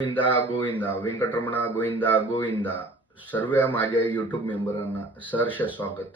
गोविंदा गोविंदा वेंकटरमणा गोविंदा गोविंदा. सर्व माझ्या युट्यूब मेंबरांना सहर्ष स्वागत.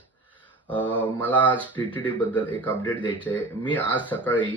मला आज टीटीडी बद्दल एक अपडेट द्यायचे आहे. मी आज सकाळी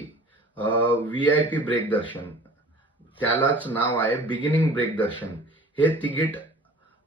VIP ब्रेक दर्शन, त्यालाच नाव आहे बिगिनिंग ब्रेक दर्शन, हे तिकीट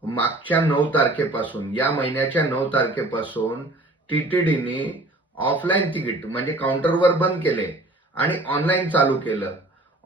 मागच्या 9 तारखेपासून, या महिन्याच्या 9 तारखेपासून टीटीडीने ऑफलाईन तिकीट म्हणजे काउंटरवर बंद केले आणि ऑनलाईन चालू केलं.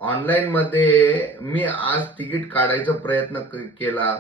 ऑनलाईन मध्ये मी आज तिकीट काढायचा प्रयत्न केला,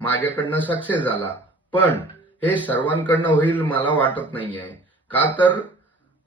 माझ्याकडनं सक्सेस झाला. पण हे सर्वांकडनं होईल मला वाटत नाहीये. का तर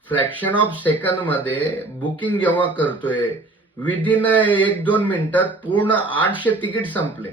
फ्रॅक्शन ऑफ सेकंड मध्ये बुकिंग जेव्हा करतोय, विदिन 1-2 मिनिटात पूर्ण 800 तिकीट संपले.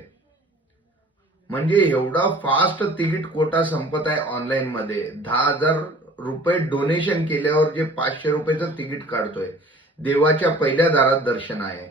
म्हणजे एवढा फास्ट तिकीट कोटा संपत आहे ऑनलाईन मध्ये. 10,000 रुपये डोनेशन केल्यावर जे 500 रुपयाचं तिकीट काढतोय, देवाच्या पहिल्या दारात दर्शन आहे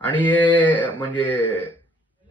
आणि हे म्हणजे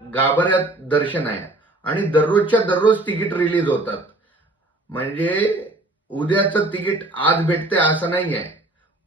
गाभाऱ्यात दर्शन आहे आणि दररोजच्या दररोज तिकीट रिलीज होतात. म्हणजे उद्याचं तिकीट आज भेटते असं नाही आहे.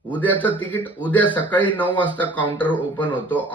उद्याचं तिकीट उद्या सकाळी 9 वाजता काउंटर ओपन होतो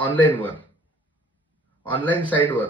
ऑनलाईन साईटवर.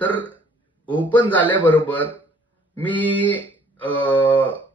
तर ओपन झाल्याबरोबर मी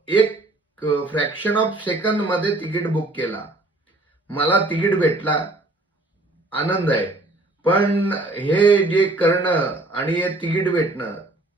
एक फ्रॅक्शन ऑफ सेकंड मध्ये तिकीट बुक केला. मला तिकीट भेटला, आनंद आहे. पण हे जे करणं आणि हे तिकीट भेटणं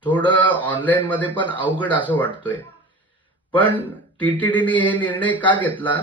थोडं ऑनलाईन मध्ये पण अवघड असं वाटतोय. पण टीटीडीने हे निर्णय का घेतला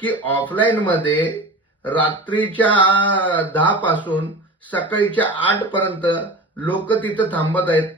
की ऑफलाईन मध्ये रात्रीच्या 10 पासून सकाळीच्या 8 पर्यंत लोक तिथं थांबत आहेत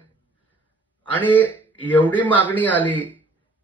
आणि एवढी मागणी आली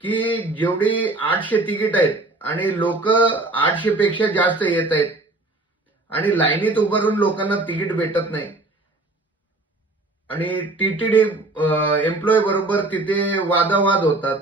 की जेवढी 800 तिकीट आहेत आणि लोक 800 पेक्षा जास्त येत आहेत आणि लाईनीत उभारून लोकांना तिकीट भेटत नाही आणि टीटीडी एम्प्लॉय बरोबर तिथे वादावाद होतात.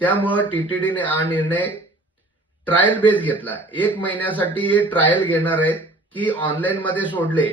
त्यामुळे टीटीडीने हा निर्णय ट्रायल बेस घेतला. 1 महिन्यासाठी हे ट्रायल घेणार आहेत की ऑनलाईन मध्ये सोडले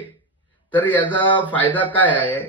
तर याचा फायदा काय आहे,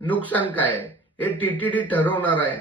नुकसान काय आहे, हे टीटीडी ठरवणार आहे.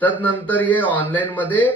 तदनंतर हे ऑनलाईन मध्ये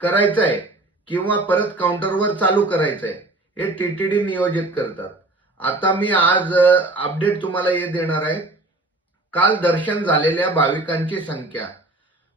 करायचं आहे किंवा परत काउंटरवर चालू करायचंय, हे टीटीडी नियोजित करतात. आता मी आज अपडेट तुम्हाला हे देणार आहे. काल दर्शन झालेल्या भाविकांची संख्या,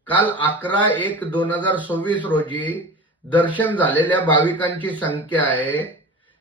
काल 11/1/2026 रोजी दर्शन झालेल्या भाविकांची संख्या आहे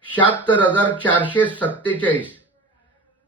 76,447.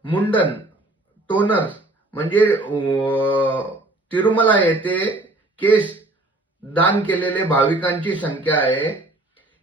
मुंडन टोनर्स म्हणजे तिरुमला येथे केस दान केलेले भाविकांची संख्या आहे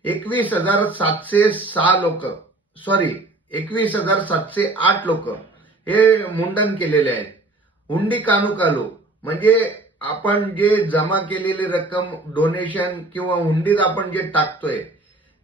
21,706 लोक, 21,708 लोक हे मुंडन केलेले आहेत. हुंडी कानुकालू म्हणजे आपण जे जमा केलेली रक्कम डोनेशन किंवा हुंडीत आपण जे टाकतोय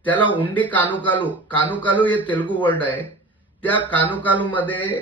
त्याला हुंडी कानुकालू हे तेलुगू वर्ड आहे. त्या कानुकालू मध्ये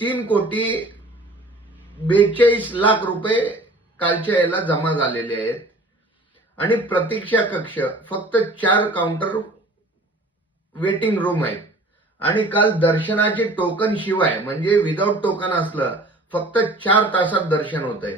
3,42,00,000 रुपये कालच्या याला जमा झालेले आहेत आणि प्रतीक्षा कक्ष फक्त 4 काउंटर वेटिंग रूम आहेत. आणि काल दर्शनाचे टोकन शिवाय म्हणजे विदाउट टोकन असलं फक्त 4 तासात दर्शन होत आहे.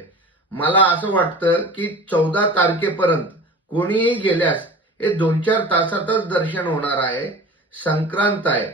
मला असं वाटतं की 14 तारखेपर्यंत कोणीही गेल्यास हे 2-4 तासातच दर्शन होणार आहे. संक्रांत आहे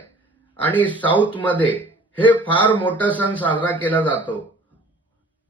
आणि साऊथ मध्ये हे फार मोठा सण साजरा केला जातो.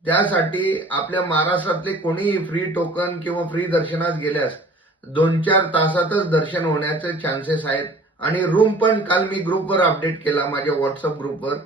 त्यासाठी आपल्या महाराष्ट्रातले कोणीही फ्री टोकन किंवा फ्री दर्शनात गेल्यास 2-4 तासातच दर्शन होण्याचे चान्सेस आहेत. आणि रूम पण काल मी ग्रुपवर अपडेट केला, माझ्या व्हॉट्सअप ग्रुपवर.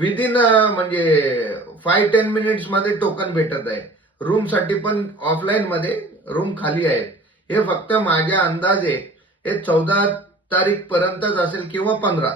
विदिन म्हणजे 5-10 मिनिट्स मध्ये टोकन भेटत आहे. रूम साठी पण ऑफलाईन मध्ये रूम खाली आहेत. हे फक्त माझ्या अंदाजे हे 14 तारीख पर्यंतच असेल किंवा 15.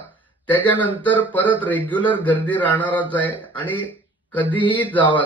त्याच्यानंतर परत रेग्युलर गर्दी राहणारच आहे आणि कधीही जावा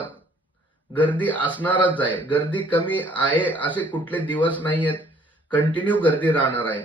गर्दी असणारच आहे. गर्दी कमी आहे असे कुठले दिवस नाही आहेत, कंटिन्यू गर्दी राहणार आहे.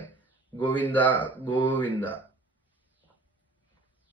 गोविंदा गोविंदा.